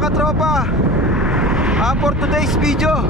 mga katropa, for today's video,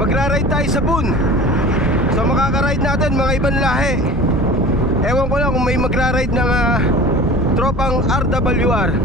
magra-ride tayo sa Boon. So makaka-ride natin mga ibang lahi. Ewan ko lang kung may magra-ride ng tropang RWR.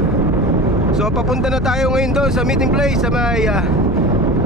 So papunta na tayo ngayon doon sa meeting place sa may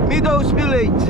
Meadows Village.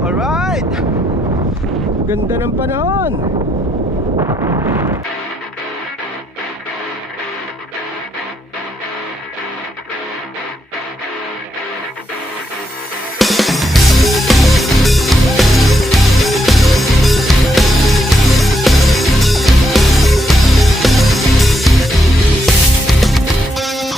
Alright, ganda ng panahon.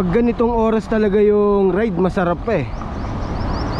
Pag ganitong oras talaga yung ride, masarap pa eh.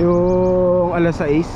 Yung alas 6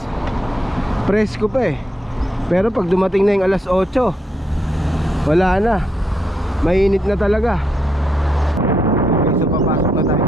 presko pa eh. Pero pag dumating na yung alas 8, wala na, mainit na talaga. Okay, so papasok na tayo.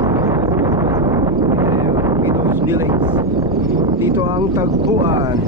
Meadows Village, dito ang tagpuan.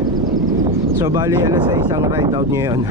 So bali alas 6 ang ride out ngayon.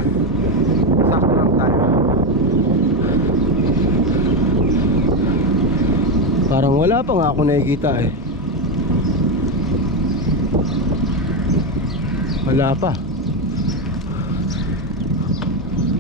Sakto lang tayo. Parang wala pa nga ako nakikita eh. Wala pa.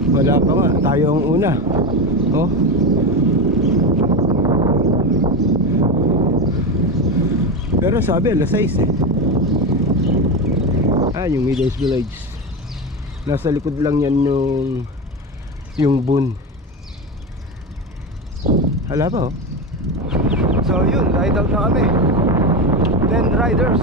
Wala pa nga. Tayo ang una. Oh. Pero sabi alas 6 eh. Yung Meadows Village. Nasa likod lang yan yung Boon. Hala pa oh. So yun, ride out na kami. 10 riders.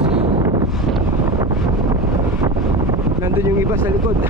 Nandun yung iba sa likod.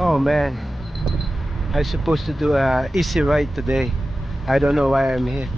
Oh man, I'm supposed to do a easy ride today. I don't know why I'm here.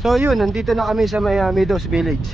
So yun, nandito na kami sa may Meadows Village.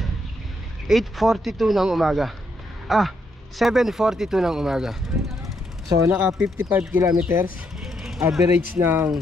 8:42 ng umaga. 7:42 ng umaga. So naka 55 kilometers, average ng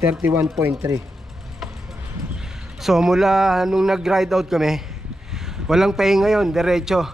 31.3. So mula nung nag-ride out kami, walang pahinga ngayon, diretso.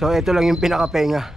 So ito lang yung pinaka-pahinga.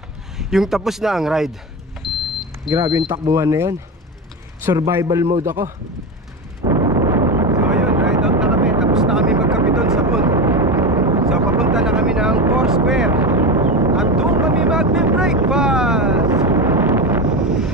Yung tapos na ang ride. Grabe yung takbuhan na yun. Survival mode ako. Na kami magkape doon sa Boon. So papunta na kami ng Foursquare at doon kami magbe-breakfast.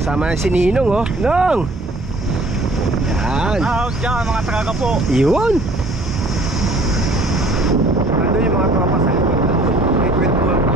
Sama si Ninong oh. Nong! Yan. Diyan mga taga po. Yun. Nandun yung mga tropa sa likod. May kwentuhan pa.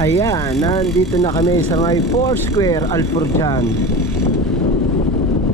Ayan, nandito na kami sa may Foursquare Alforjan.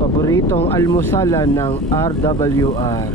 Paboritong almusalan ng RWR.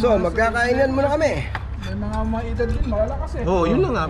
So, magkakainan muna kami. May mga maedad din, malalakas eh. Oo, yun lang nga.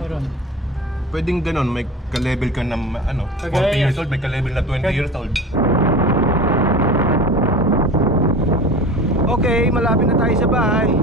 Pwedeng ganun, may ka-level ka na 40 years old, may ka-level na 20 years old. Okay, malapit na tayo sa bahay.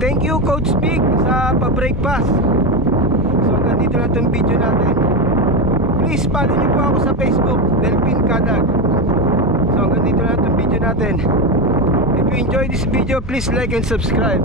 Thank you Coach Big sa pa-breakfast. So hanggang dito na itong video natin. Please follow niyo po ako sa Facebook, Delphin Kadag. So hanggang dito na itong video natin. If you enjoy this video, please like and subscribe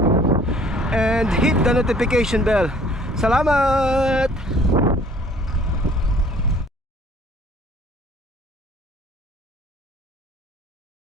and hit the notification bell. Salamat!